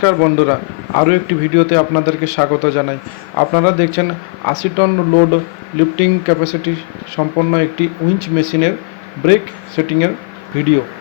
নমস্কার বন্ধুরা, আরও একটি ভিডিওতে আপনাদেরকে স্বাগত জানাই। আপনারা দেখছেন 80 টন লোড লিফটিং ক্যাপাসিটি সম্পন্ন একটি উইঞ্চ মেশিনের ব্রেক সেটিংয়ের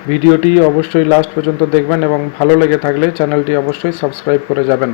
ভিডিওটি অবশ্যই লাস্ট পর্যন্ত দেখবেন এবং ভালো লেগে থাকলে চ্যানেলটি অবশ্যই সাবস্ক্রাইব করে যাবেন।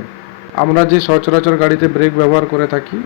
আমরা যে সচরাচর গাড়িতে ব্রেক ব্যবহার করে থাকি,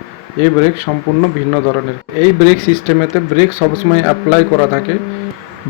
এই ব্রেক সম্পূর্ণ ভিন্ন ধরনের। এই ব্রেক সিস্টেমেতে ব্রেক সবসময় অ্যাপ্লাই করা থাকে।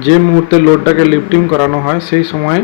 যে মুহূর্তে লোডটাকে লিফটিং করানো হয় সেই সময়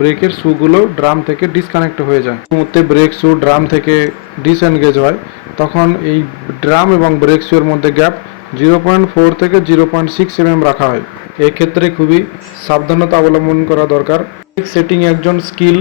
ব্রেকের শুগুলো ড্রাম থেকে ডিসকানেক্ট হয়ে যায়। মুহূর্তে ব্রেক শু ড্রাম থেকে ডিসএনগেজ হয়, তখন এই ড্রাম এবং ব্রেক শুয়ের মধ্যে গ্যাপ 0.4 থেকে 0.6 mm রাখা হয়। এক্ষেত্রে খুবই সাবধানতা অবলম্বন করা দরকার। ব্রেক সেটিং একজন স্কিল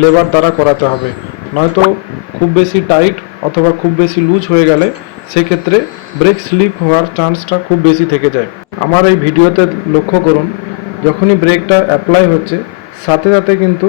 লেবার দ্বারা করাতে হবে, নয়তো খুব বেশি টাইট অথবা খুব বেশি লুজ হয়ে গেলে সেক্ষেত্রে ব্রেক স্লিপ হওয়ার চান্সটা খুব বেশি থেকে যায়। আমার এই ভিডিওতে লক্ষ্য করুন, যখনই ব্রেকটা অ্যাপ্লাই হচ্ছে সাথে সাথে কিন্তু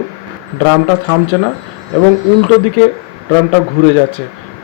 ড্রামটা থামছে না এবং উল্টো দিকে ড্রামটা ঘুরে যাচ্ছে।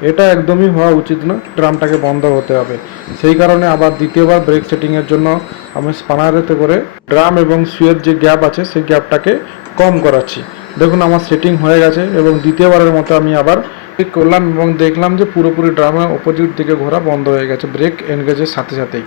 এটা একদমই হওয়া উচিত না, ড্রামটাকে বন্ধ হতে হবে। সেই কারণে আবার দ্বিতীয়বার ব্রেক সেটিংয়ের জন্য আমি স্পানারেতে করে ড্রাম এবং সুয়ের যে গ্যাপ আছে সেই গ্যাপটাকে কম করাচ্ছি। দেখুন আমার সেটিং হয়ে গেছে এবং দ্বিতীয়বারের মতো আমি আবার করলাম এবং দেখলাম যে পুরোপুরি ড্রামের অপোজিট দিকে ঘোরা বন্ধ হয়ে গেছে ব্রেক এনগেজের সাথে সাথেই।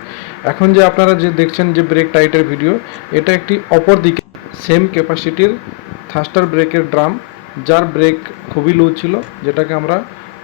এখন যে আপনারা যে দেখছেন যে ব্রেক টাইটের ভিডিও, এটা একটি অপর দিকে সেম ক্যাপাসিটির থাস্টার ব্রেকের ড্রাম, যার ব্রেক খুবই লুজ ছিল, যেটাকে আমরা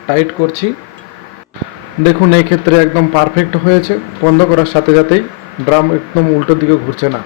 টাইট করছি। দেখুন এই ক্ষেত্রে একদম পারফেক্ট হয়েছে, বন্ধ করার সাথে সাথেই ড্রাম একদম উল্টো দিকে ঘুরছে না।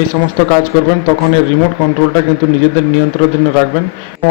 এই সমস্ত কাজ করবেন তখন এর রিমোট কন্ট্রোলটা কিন্তু নিজেদের নিয়ন্ত্রণাধীন রাখবেন।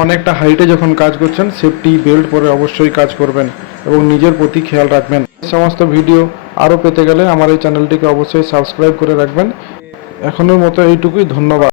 অনেকটা হাইটে যখন কাজ করছেন সেফটি বেল্ট পরে অবশ্যই কাজ করবেন এবং নিজের প্রতি খেয়াল রাখবেন। এই সমস্ত ভিডিও আরও পেতে গেলে আমার এই চ্যানেলটিকে অবশ্যই সাবস্ক্রাইব করে রাখবেন। এখনের মতো এইটুকুই, ধন্যবাদ।